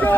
Ayo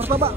pertama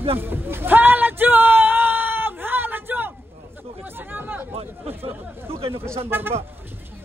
yang. Halajung. Tuh kayak kesan barba.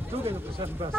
Tuh kayak kesan bas.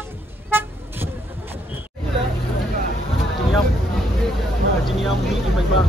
Jiniam ni baik bang,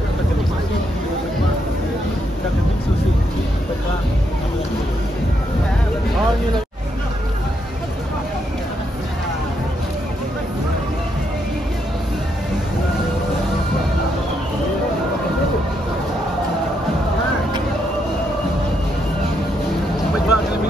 tak kena susu, baik bang. Oh ni lah.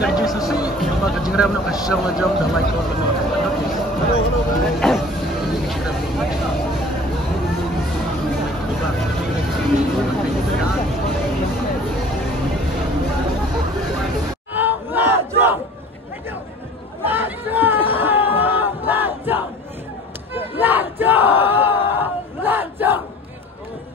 Dari susu, maka jengram nak kasih sama jam dan like. Hello.